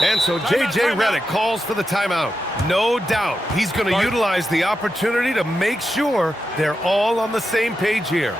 And so J.J. Redick calls for the timeout. No doubt he's going to utilize the opportunity to make sure they're all on the same page here.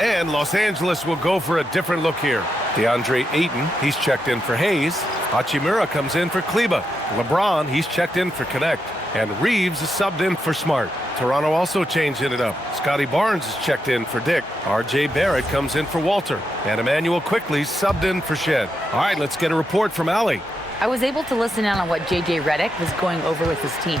And Los Angeles will go for a different look here. DeAndre Ayton, he's checked in for Hayes. Hachimura comes in for Kleba. LeBron, he's checked in for Connect. And Reeves is subbed in for Smart. Toronto also changing it up. Scotty Barnes is checked in for Dick. R.J. Barrett comes in for Walter. And Emmanuel Quickley subbed in for Shed. All right, let's get a report from Allie. I was able to listen in on what J.J. Redick was going over with his team.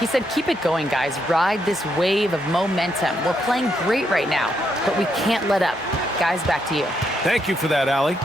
He said, keep it going, guys. Ride this wave of momentum. We're playing great right now, but we can't let up. Guys, back to you. Thank you for that, Allie.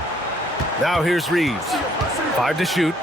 Now here's Reeves. 5 to shoot.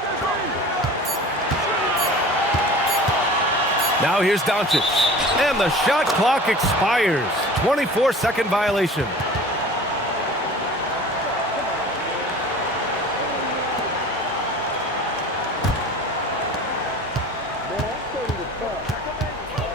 Now here's Doncic. And the shot clock expires. 24-second violation.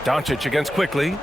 Doncic against Quickley.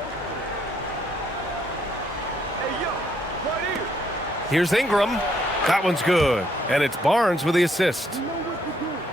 Here's Ingram. That one's good. And it's Barnes with the assist.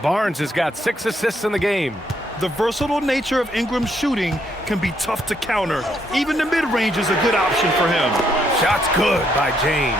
Barnes has got 6 assists in the game. The versatile nature of Ingram's shooting can be tough to counter. Even the mid-range is a good option for him. Shot's good by James.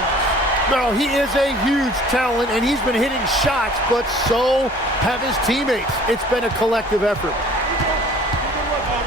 No, he is a huge talent, and he's been hitting shots, but so have his teammates. It's been a collective effort.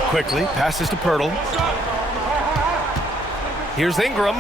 Quickly passes to Pirtle. Here's Ingram.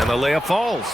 And the layup falls.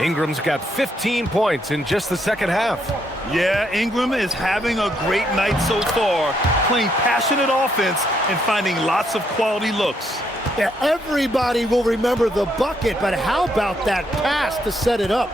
Ingram's got 15 points in just the second half. Yeah, Ingram is having a great night so far, playing passionate offense and finding lots of quality looks. Yeah, everybody will remember the bucket, but how about that pass to set it up?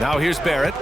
Now here's Barrett.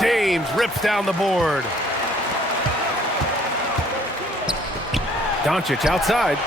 James rips down the board. Doncic outside.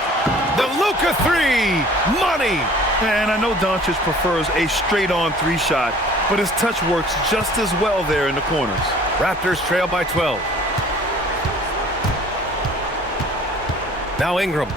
The Luka three. Money. And I know Doncic prefers a straight-on three shot, but his touch works just as well there in the corners. Raptors trail by 12. Now Ingram.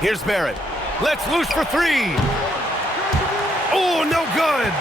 Here's Barrett. Let's loose for three. Oh, no good.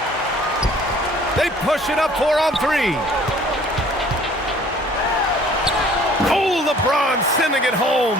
They push it up 4-on-3. Oh, LeBron sending it home.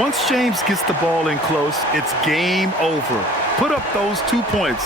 Once James gets the ball in close, it's game over. Put up those 2 points.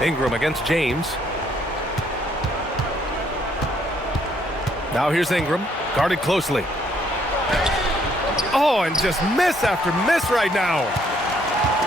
Ingram against James. Now here's Ingram, guarded closely. Oh, and just miss after miss right now.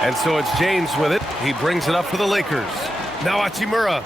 And so it's James with it. He brings it up for the Lakers. Now Hachimura.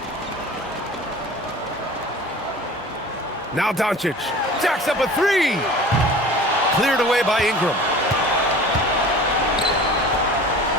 Now Doncic. Jacks up a three. Cleared away by Ingram.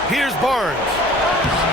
Here's Barnes.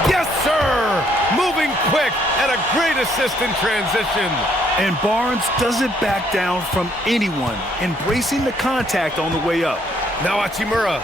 Yes, sir! Moving quick and a great assist in transition. And Barnes doesn't back down from anyone, embracing the contact on the way up. Now Hachimura.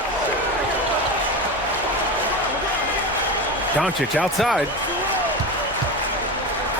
Doncic outside.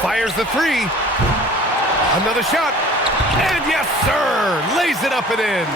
Fires the three. Another shot. And yes, sir! Lays it up and in.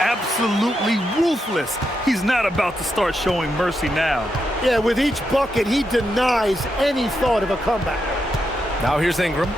Absolutely ruthless. He's not about to start showing mercy now. Yeah, with each bucket, he denies any thought of a comeback. Now here's Ingram.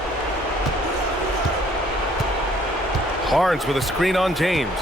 Barnes with a screen on James.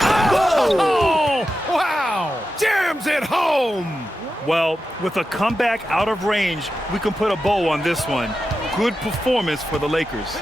Oh, wow! Jams it home! Well, with a comeback out of range, we can put a bow on this one. Good performance for the Lakers.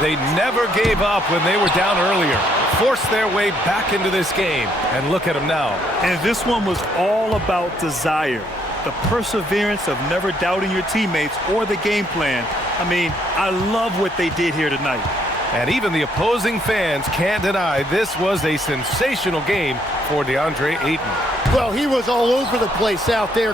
They never gave up when they were down earlier. Forced their way back into this game. And look at them now. And this one was all about desire. The perseverance of never doubting your teammates or the game plan. I mean, I love what they did here tonight. And even the opposing fans can't deny this was a sensational game for DeAndre Ayton. Well, he was all over the place out there,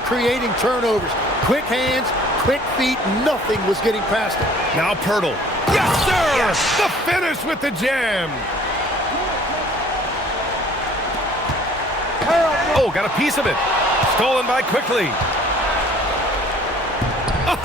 creating turnovers. Quick hands, quick feet, nothing was getting past him. Now Pirtle. Yes, sir! Yes. The finish with the jam. Oh, got a piece of it. Stolen by Quickly.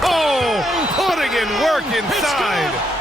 Oh, putting in work inside.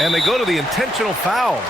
And they go to the intentional foul.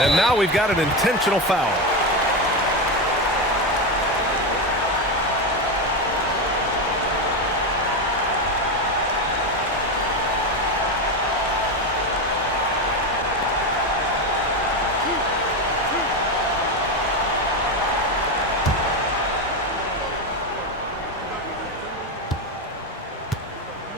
And now we've got an intentional foul.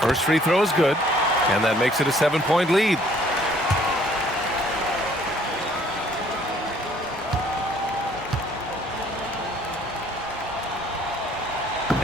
First free throw is good, and that makes it a 7-point lead.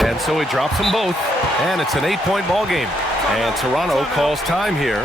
And so he drops them both, and it's an 8-point ball game. And Toronto calls time here.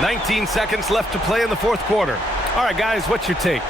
19 seconds left to play in the fourth quarter. All right, guys, what's your take?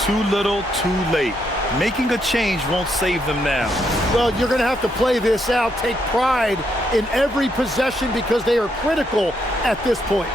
Too little, too late. Making a change won't save them now. Well, you're going to have to play this out, take pride in every possession because they are critical at this point.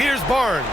Here's Barnes.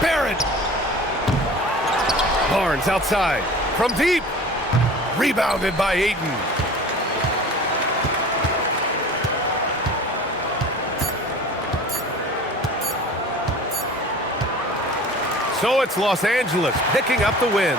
Barrett. Barnes outside. From deep. Rebounded by Ayton. So it's Los Angeles picking up the win.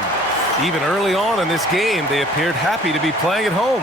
Even early on in this game, they appeared happy to be playing at home.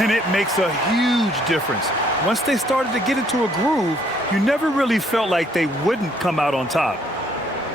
And it makes a huge difference. Once they started to get into a groove, you never really felt like they wouldn't come out on top.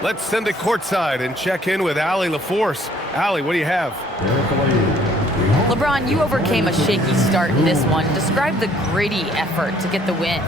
Let's send it courtside and check in with Allie LaForce. Allie, what do you have? LeBron, you overcame a shaky start in this one. Describe the gritty effort to get the win.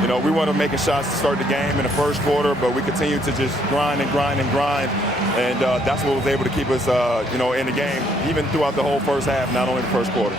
You know, we wanted making shots to start the game in the first quarter, but we continued to just grind and grind and grind. And that's what was able to keep us, you know, in the game, even throughout the whole first half, not only the first quarter.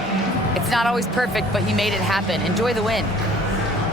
It's not always perfect, but you made it happen. Enjoy the win.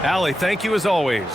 Allie, thank you as always.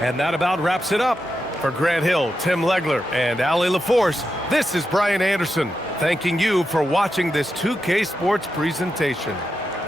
And that about wraps it up. For Grant Hill, Tim Legler, and Allie LaForce, this is Brian Anderson, thanking you for watching this 2K Sports presentation.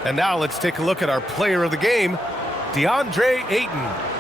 And now let's take a look at our player of the game, DeAndre Ayton.